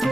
Hi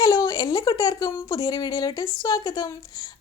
hello എല്ലാ കൂട്ടുകാർക്കും പുതിയൊരു വീഡിയോയിലോട്ട് സ്വാഗതം.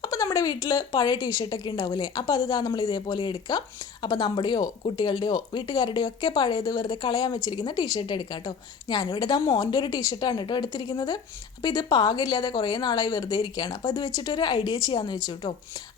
അപ്പോൾ നമ്മുടെ വീട്ടിൽ പഴയ ടീഷർട്ടൊക്കെ ഉണ്ടാവില്ലേ, അപ്പോൾ അത് നമ്മൾ ഇതേപോലെ എടുക്കുക. അപ്പോൾ നമ്മുടെയോ കുട്ടികളുടെയോ വീട്ടുകാരുടെയോ ഒക്കെ പഴയത് വെറുതെ കളയാൻ വെച്ചിരിക്കുന്ന ടീഷർട്ട് എടുക്കുക കേട്ടോ. ഞാനിവിടെ മോൻ്റെ ഒരു ടീഷർട്ടാണ് കേട്ടോ എടുത്തിരിക്കുന്നത്. അപ്പോൾ ഇത് പാകമില്ലാതെ കുറേ നാളായി വെറുതെ ഇരിക്കുകയാണ്. അപ്പോൾ ഇത് വെച്ചിട്ടൊരു ഐഡിയ ചെയ്യാമെന്ന് വെച്ചു കേട്ടോ.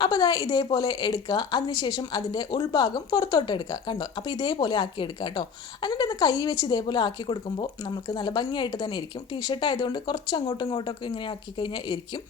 അപ്പോൾ ഇതേപോലെ എടുക്കുക. അതിനുശേഷം അതിൻ്റെ ഉൾഭാഗം പുറത്തോട്ട് എടുക്കുക. കണ്ടോ, അപ്പോൾ ഇതേപോലെ ആക്കി എടുക്കുക കേട്ടോ. എന്നിട്ട് കൈ വെച്ച് ഇതേപോലെ ആക്കി കൊടുക്കുമ്പോൾ നമുക്ക് നല്ല ഭംഗിയായിട്ട് തന്നെ ഇരിക്കും. ടീഷർട്ട് ആയതുകൊണ്ട് കുറച്ച് അങ്ങോട്ടും ഇങ്ങോട്ടൊക്കെ ഇങ്ങനെ ആക്കി കഴിഞ്ഞാൽ ഇരിക്കും.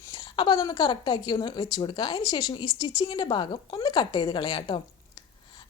അപ്പോൾ അതൊന്ന് കറക്റ്റാക്കി ഒന്ന് വെച്ച് കൊടുക്കുക. അതിനുശേഷം ഈ സ്റ്റിച്ചിങ്ങിൻ്റെ ഭാഗം ഒന്ന് കട്ട് ചെയ്ത് കളയാം കേട്ടോ.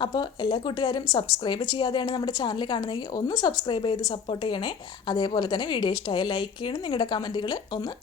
അപ്പോൾ എല്ലാ കൂട്ടുകാരും സബ്സ്ക്രൈബ് ചെയ്യാതെയാണ് നമ്മുടെ ചാനൽ കാണുന്നതെങ്കിൽ ഒന്ന് സബ്സ്ക്രൈബ് ചെയ്ത് സപ്പോർട്ട് ചെയ്യണേ. അതേപോലെ തന്നെ വീഡിയോ ഇഷ്ടമായ ലൈക്ക് ചെയ്യണം. നിങ്ങളുടെ കമൻറ്റുകൾ ഒന്ന്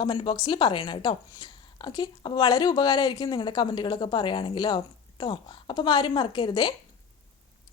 കമൻറ്റ് ബോക്സിൽ പറയണം കേട്ടോ. ഓക്കെ, അപ്പോൾ വളരെ ഉപകാരമായിരിക്കും നിങ്ങളുടെ കമൻറ്റുകളൊക്കെ പറയുകയാണെങ്കിലോ കേട്ടോ. അപ്പം ആരും മറക്കരുതേ.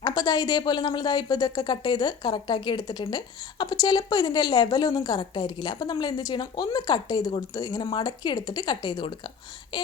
അപ്പോൾ ഇതേപോലെ നമ്മൾ ഇപ്പോൾ ഇതൊക്കെ കട്ട് ചെയ്ത് കറക്റ്റാക്കി എടുത്തിട്ടുണ്ട്. അപ്പോൾ ചിലപ്പോൾ ഇതിൻ്റെ ലെവലൊന്നും കറക്റ്റ് ആയിരിക്കില്ല. അപ്പോൾ നമ്മൾ എന്ത് ചെയ്യണം, ഒന്ന് കട്ട് ചെയ്ത് കൊടുത്ത് ഇങ്ങനെ മടക്കി എടുത്തിട്ട് കട്ട് ചെയ്ത് കൊടുക്കുക. ഈ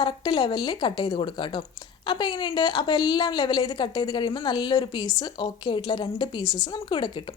കറക്റ്റ് ലെവലിൽ കട്ട് ചെയ്ത് കൊടുക്കുക കേട്ടോ. അപ്പോൾ എങ്ങനെയുണ്ട്, അപ്പോൾ എല്ലാം ലെവൽ ചെയ്ത് കട്ട് ചെയ്ത് കഴിയുമ്പോൾ നല്ലൊരു പീസ് ഓക്കെ ആയിട്ടുള്ള 2 പീസസ് നമുക്ക് ഇവിടെ കിട്ടും.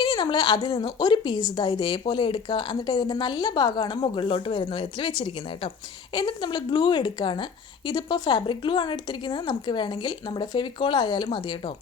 ഇനി നമ്മൾ അതിൽ നിന്ന് ഒരു പീസ് ഇതേപോലെ എടുക്കുക. എന്നിട്ട് ഇതിൻ്റെ നല്ല ഭാഗമാണ് മുകളിലോട്ട് വരുന്ന വിധത്തിൽ വെച്ചിരിക്കുന്നത് കേട്ടോ. എന്നിട്ട് നമ്മൾ ഗ്ലൂ എടുക്കുകയാണ്. ഇതിപ്പോൾ ഫാബ്രിക് ഗ്ലൂ ആണ് എടുത്തിരിക്കുന്നത്. നമുക്ക് വേണമെങ്കിൽ നമ്മുടെ ഫെവിക്കോൾ ആയാലും മതി കേട്ടോ.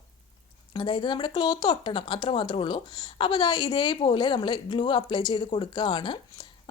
അതായത് നമ്മുടെ ക്ലോത്ത് ഒട്ടണം, അത്ര മാത്രമേ ഉള്ളൂ. അപ്പോൾ ഇതേപോലെ നമ്മൾ ഗ്ലൂ അപ്ലൈ ചെയ്ത് കൊടുക്കുകയാണ്.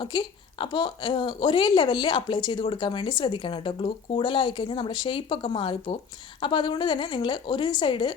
ഓക്കെ, അപ്പോൾ ഒരേ ലെവലിൽ അപ്ലൈ ചെയ്ത് കൊടുക്കാൻ വേണ്ടി ശ്രദ്ധിക്കണം കേട്ടോ. ഗ്ലൂ കൂടുതലായി കഴിഞ്ഞാൽ നമ്മുടെ ഷേപ്പൊക്കെ മാറിപ്പോവും. അപ്പോൾ അതുകൊണ്ട് തന്നെ നിങ്ങൾ ഒരു സൈഡ്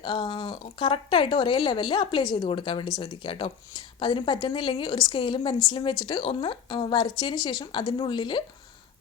കറക്റ്റായിട്ട് ഒരേ ലെവലിൽ അപ്ലൈ ചെയ്ത് കൊടുക്കാൻ വേണ്ടി ശ്രദ്ധിക്കുക കേട്ടോ. അപ്പോൾ അതിന് പറ്റുന്നില്ലെങ്കിൽ ഒരു സ്കെയിലും പെൻസിലും വെച്ചിട്ട് ഒന്ന് വരച്ചതിന് ശേഷം അതിൻ്റെ ഉള്ളിൽ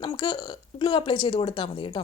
നമുക്ക് ഗ്ലൂ അപ്ലൈ ചെയ്ത് കൊടുത്താൽ മതി കേട്ടോ.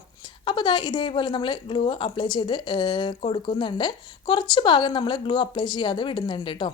അപ്പോൾ ഇതേപോലെ നമ്മൾ ഗ്ലൂ അപ്ലൈ ചെയ്ത് കൊടുക്കുന്നുണ്ട്. കുറച്ച് ഭാഗം നമ്മൾ ഗ്ലൂ അപ്ലൈ ചെയ്യാതെ വിടുന്നുണ്ട് കേട്ടോ.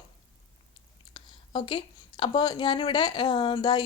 ഓക്കെ, അപ്പോൾ ഞാനിവിടെ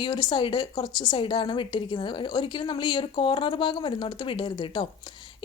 ഈ ഒരു സൈഡ് കുറച്ച് സൈഡാണ് വിട്ടിരിക്കുന്നത്. ഒരിക്കലും നമ്മൾ ഈ ഒരു കോർണർ ഭാഗം വരുന്നിടത്ത് വിടരുത് കേട്ടോ.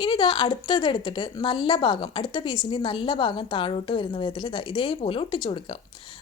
ഇനി അടുത്തത് എടുത്തിട്ട് നല്ല ഭാഗം, അടുത്ത പീസിൻ്റെ നല്ല ഭാഗം താഴോട്ട് വരുന്ന വിധത്തിൽ ഇതേപോലെ ഒട്ടിച്ചു കൊടുക്കുക.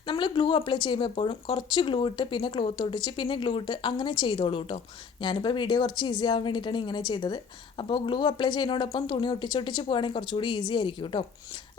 നമ്മൾ ഗ്ലൂ അപ്ലൈ ചെയ്യുമ്പോൾ എപ്പോഴും കുറച്ച് ഗ്ലൂ ഇട്ട് പിന്നെ ക്ലോത്ത് ഒട്ടിച്ച് പിന്നെ ഗ്ലൂ ഇട്ട് അങ്ങനെ ചെയ്തോളൂ കേട്ടോ. ഞാനിപ്പോൾ വീഡിയോ കുറച്ച് ഈസി ആവാൻ വേണ്ടിയിട്ടാണ് ഇങ്ങനെ ചെയ്തത്. അപ്പോൾ ഗ്ലൂ അപ്ലൈ ചെയ്യുന്നതോടൊപ്പം തുണി ഒട്ടിച്ചൊട്ടിച്ച് പോകുകയാണെങ്കിൽ കുറച്ചുകൂടി ഈസി ആയിരിക്കും കേട്ടോ.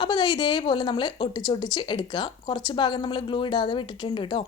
അപ്പോൾ ഇതേപോലെ നമ്മൾ ഒട്ടിച്ചൊട്ടിച്ച് എടുക്കുക. കുറച്ച് ഭാഗം നമ്മൾ ഗ്ലൂ ഇടാതെ വിട്ടിട്ടുണ്ട് കേട്ടോ.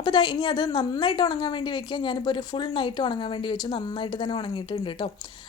അപ്പോൾ ഇനി അത് നന്നായിട്ട് ഉണങ്ങാൻ വേണ്ടി വെക്കുക. ഞാനിപ്പോൾ ഒരു ഫുൾ നൈറ്റ് ഉണങ്ങാൻ വേണ്ടി വെച്ചു. നന്നായിട്ട് തന്നെ ഉണങ്ങിയിട്ടുണ്ട് കേട്ടോ.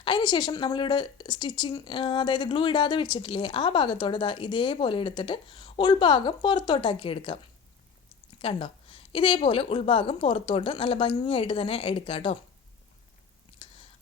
അതിനുശേഷം നമ്മളിവിടെ സ്റ്റിച്ചിങ്, അതായത് ഗ്ലൂ ഇടാതെ വെച്ചിട്ടില്ലേ, ആ ഭാഗത്തോടെ ഇതേപോലെ എടുത്തിട്ട് ഉൾഭാഗം പുറത്തോട്ടാക്കി എടുക്കാം. കണ്ടോ, ഇതേപോലെ ഉൾഭാഗം പുറത്തോട്ട് നല്ല ഭംഗിയായിട്ട് തന്നെ എടുക്കാം കേട്ടോ.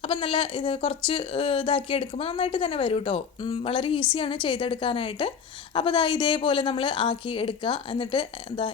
അപ്പം നല്ല ഇത് കുറച്ച് ഇതാക്കി എടുക്കുമ്പോൾ നന്നായിട്ട് തന്നെ വരും കേട്ടോ. വളരെ ഈസിയാണ് ചെയ്തെടുക്കാനായിട്ട്. അപ്പോൾ ഇതേപോലെ നമ്മൾ ആക്കി എടുക്കുക. എന്നിട്ട്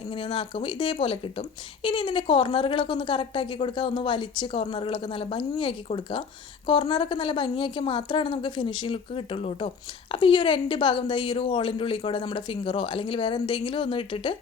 ഇങ്ങനെയൊന്ന് ആക്കുമ്പോൾ ഇതേപോലെ കിട്ടും. ഇനി ഇതിൻ്റെ കോർണറുകളൊക്കെ ഒന്ന് കറക്റ്റാക്കി കൊടുക്കുക. ഒന്ന് വലിച്ച് കോർണറുകളൊക്കെ നല്ല ഭംഗിയാക്കി കൊടുക്കുക. കോർണറൊക്കെ നല്ല ഭംഗിയാക്കി മാത്രമാണ് നമുക്ക് ഫിനിഷിംഗ് ലുക്ക് കിട്ടുള്ളൂ കേട്ടോ. അപ്പോൾ ഈ ഒരു എൻഡ് ഭാഗം ഈ ഒരു ഹോളിൻ്റെ ഉള്ളിൽ കൂടെ നമ്മുടെ ഫിംഗറോ അല്ലെങ്കിൽ വേറെ എന്തെങ്കിലും ഒന്ന് ഇട്ടിട്ട്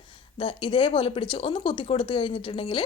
ഇതേപോലെ പിടിച്ച് ഒന്ന് കുത്തി കൊടുത്തു കഴിഞ്ഞിട്ടുണ്ടെങ്കിൽ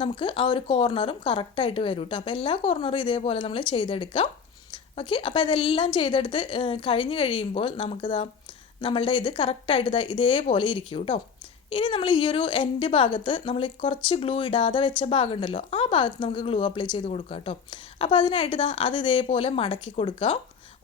നമുക്ക് ആ ഒരു കോർണറും കറക്റ്റായിട്ട് വരും കേട്ടോ. അപ്പോൾ എല്ലാ കോർണറും ഇതേപോലെ നമ്മൾ ചെയ്തെടുക്കാം. ഓക്കെ, അപ്പോൾ ഇതെല്ലാം ചെയ്തെടുത്ത് കഴിഞ്ഞ് കഴിയുമ്പോൾ നമുക്ക് നമ്മളുടെ ഇത് കറക്റ്റായിട്ട് ഇതേപോലെ ഇരിക്കും കേട്ടോ. ഇനി നമ്മൾ ഈ ഒരു എൻഡ് ഭാഗത്ത് നമ്മൾ കുറച്ച് ഗ്ലൂ ഇടാതെ വെച്ച ഭാഗം ഉണ്ടല്ലോ, ആ ഭാഗത്ത് നമുക്ക് ഗ്ലൂ അപ്ലൈ ചെയ്ത് കൊടുക്കാം കേട്ടോ. അപ്പോൾ അതിനായിട്ട് അത് ഇതേപോലെ മടക്കി കൊടുക്കുക.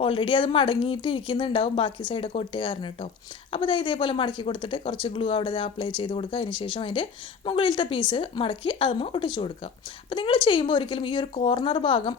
ഓൾറെഡി അത് മടങ്ങിയിട്ട് ഇരിക്കുന്നുണ്ടാവും, ബാക്കി സൈഡൊക്കെ ഒട്ടിയ കാരണം കേട്ടോ. അപ്പോൾ ഇതേപോലെ മടക്കി കൊടുത്തിട്ട് കുറച്ച് ഗ്ലൂ അവിടെ അപ്ലൈ ചെയ്ത് കൊടുക്കുക. അതിന് ശേഷം അതിൻ്റെ മുകളിലത്തെ പീസ് മടക്കി അതുമ്പോൾ ഒട്ടിച്ചു കൊടുക്കുക. അപ്പോൾ നിങ്ങൾ ചെയ്യുമ്പോൾ ഒരിക്കലും ഈ ഒരു കോർണർ ഭാഗം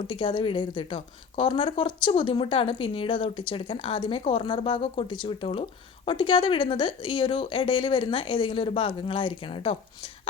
ഒട്ടിക്കാതെ വിടരുത് കേട്ടോ. കോർണർ കുറച്ച് ബുദ്ധിമുട്ടാണ് പിന്നീട് അത് ഒട്ടിച്ചെടുക്കാൻ. ആദ്യമേ കോർണർ ഭാഗമൊക്കെ ഒട്ടിച്ച് വിട്ടോളൂ. ഒട്ടിക്കാതെ വിടുന്നത് ഈ ഒരു ഇടയിൽ വരുന്ന ഏതെങ്കിലും ഒരു ഭാഗങ്ങളായിരിക്കണം കേട്ടോ.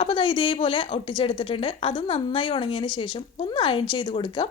അപ്പോൾ ഇതേപോലെ ഒട്ടിച്ചെടുത്തിട്ടുണ്ട്. അത് നന്നായി ഉണങ്ങിയതിന് ശേഷം ഒന്ന് അയൺ ചെയ്ത് കൊടുക്കുക.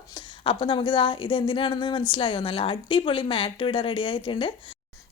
അപ്പോൾ നമുക്ക് ഇതെന്തിനാണെന്ന് മനസ്സിലായോ? നല്ല അടിപൊളി മാറ്റ് ഇവിടെ റെഡി ആയിട്ടുണ്ട്.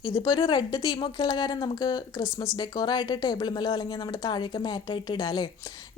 ഇതിപ്പോൾ ഒരു റെഡ് തീമൊക്കെ ഉള്ള കാരണം നമുക്ക് ക്രിസ്മസ് ഡെക്കോറായിട്ട് ടേബിൾ മേലോ അല്ലെങ്കിൽ നമ്മുടെ താഴെയൊക്കെ മാറ്റായിട്ട് ഇടാം അല്ലേ.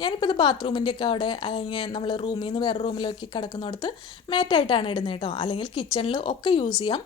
ഞാനിപ്പോൾ ഇത് ബാത്റൂമിൻ്റെ ഒക്കെ അവിടെ അല്ലെങ്കിൽ നമ്മൾ റൂമിൽ നിന്ന് വേറെ റൂമിലൊക്കെ കിടക്കുന്നിടത്ത് മാറ്റായിട്ടാണ് ഇടുന്നത് കേട്ടോ. അല്ലെങ്കിൽ കിച്ചണിൽ ഒക്കെ യൂസ് ചെയ്യാം.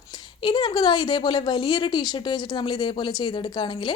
ഇനി നമുക്ക് ഇതേപോലെ വലിയൊരു ടീഷർട്ട് വെച്ചിട്ട് നമ്മൾ ഇതേപോലെ ചെയ്തെടുക്കുകയാണെങ്കിൽ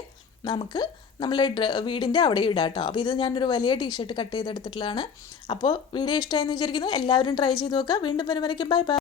നമുക്ക് നമ്മളെ വീടിൻ്റെ അവിടെ ഇടാം കേട്ടോ. അപ്പോൾ ഇത് ഞാനൊരു വലിയ ടീഷർട്ട് കട്ട് ചെയ്തെടുത്തിട്ടുള്ളതാണ്. അപ്പോൾ വീഡിയോ ഇഷ്ടമായെന്ന് വിചാരിക്കുന്നു. എല്ലാവരും ട്രൈ ചെയ്ത് നോക്കുക. വീണ്ടും വരുമ്പോഴേക്കും ബൈ ബൈ.